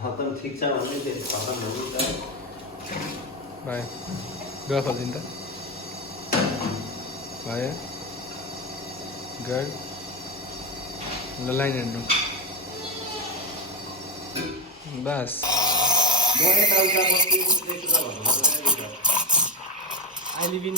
खतम ठिक छ भने फेरि खतम हुनु त भयो गयो खोलिदिनु त भयो गुड ल लाइन हेर्नु बस म यताउता बस्छु त्यसो भन्नु आई लिभ इन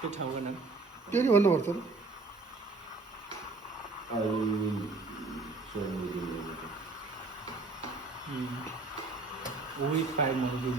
त्यो ठाउँको नाम त्यो नि भन्नुपर्छ with 5 monkeys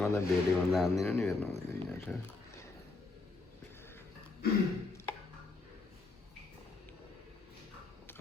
मलाई भेट्यो भने जान्दिनँ नि हेर्नु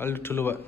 अलिक ठुलो भयो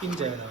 किन चाहियो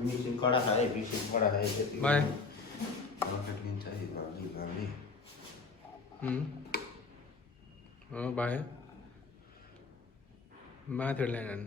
मिक्सिङ कडा खाएँ मिक्सिङ कडा खाएँ त्यति बाई लिन्छ है गाडी हो भयो माथि ल्याएर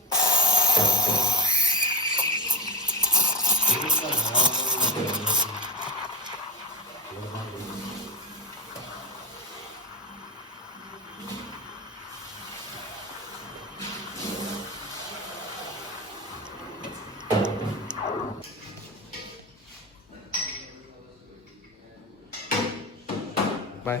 बाई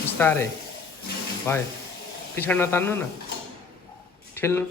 बिस्तारै भयो पछाडि नतान्नु न ठेल्नु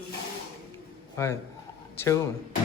भयो छेउ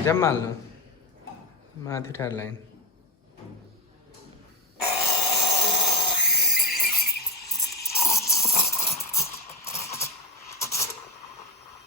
जम्मा हाल्नु माथि उठाएर लाइन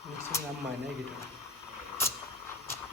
मिक्सिङ राम्रो भएन है गिटार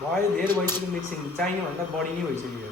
भयो धेरै भइसक्यो मिक्सिङ चाहिने भन्दा बढी नै भइसक्यो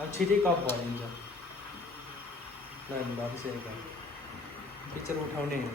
अब छिटै कप भरिन्छ ल भरिसकेको पिक्चर उठाउने अब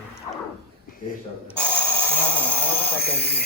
त पकाउने नि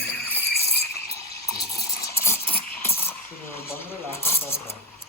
15 लाख सत्र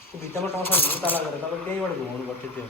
त्यो भित्तामा टस हाल्नु उता लागेर तपाईँ त्यहीँबाट घुमाउनु पर्थ्यो त्यो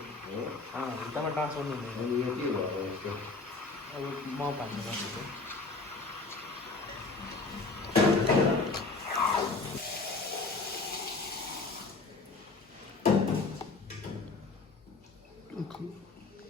भित्तामा टस गर्नु हुँदैन अब म पाल्नु पर्छ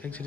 ठिक छ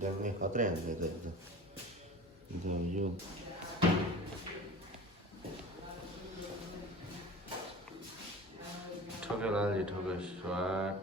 ड्याङ्गे खत्रै हान्छ यो ठोक्यो लाल्जी ठोक्यो स्वाट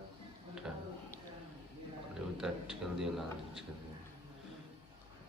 उता ठेल्दियो लाल्जी ठेल्दियो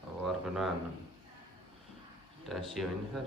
अब अर्को नहाल्नु टाँसियो होइन सर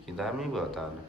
कि दामी भयो त हाल्नु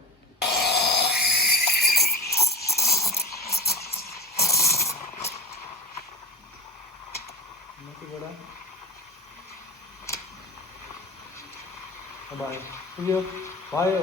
भयो उयो भयो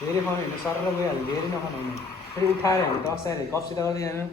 धेरै खानु होइन सर गइहाल्यो धेरै नखानु होइन फेरि उठाएर होइन टसाएर कप्सी त गर्दै जानु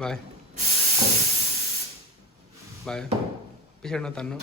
भयो भयो पछाडि नतान्नु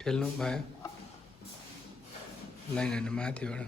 ठेल्नु भयो लाइन होइन माथिबाट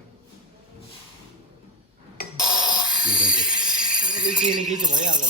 के न के चाहिँ भइहाल्छ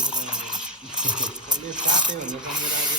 साथै भन्दा सम्झेर आएको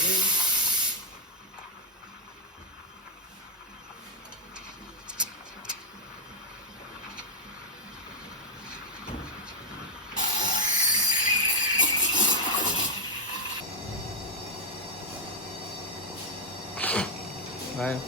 भयो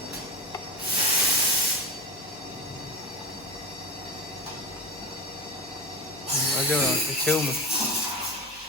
अझै एउटा छेउमा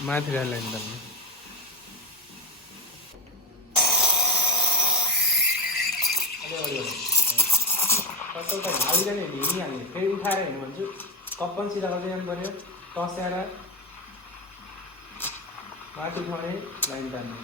माथि लाइन तान्नु कता हालिरहने हिँडिहाल्ने फेरि उठाएर हिँड्नु भन्छु कप पनि सिधा गर्दै जानु पऱ्यो टस्याएर माथि उठाउने लाइन तान्ने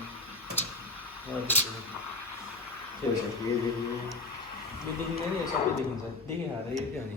यो देखिँदैन नि सबै देखिन्छ देखिहाल्दा यो के भने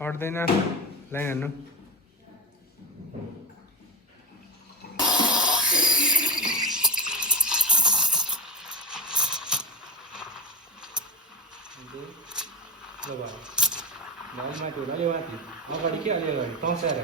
अट्दैन लाइन हान्नु ल भयो लाइन माथि होला यो माथि अगाडि के अलि अगाडि टसाएर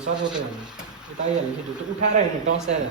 सजाउँदै होइन यता आइहाल्ने ढुक्क उठाएर होइन टसाएर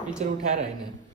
पिक्चर उठाएर होइन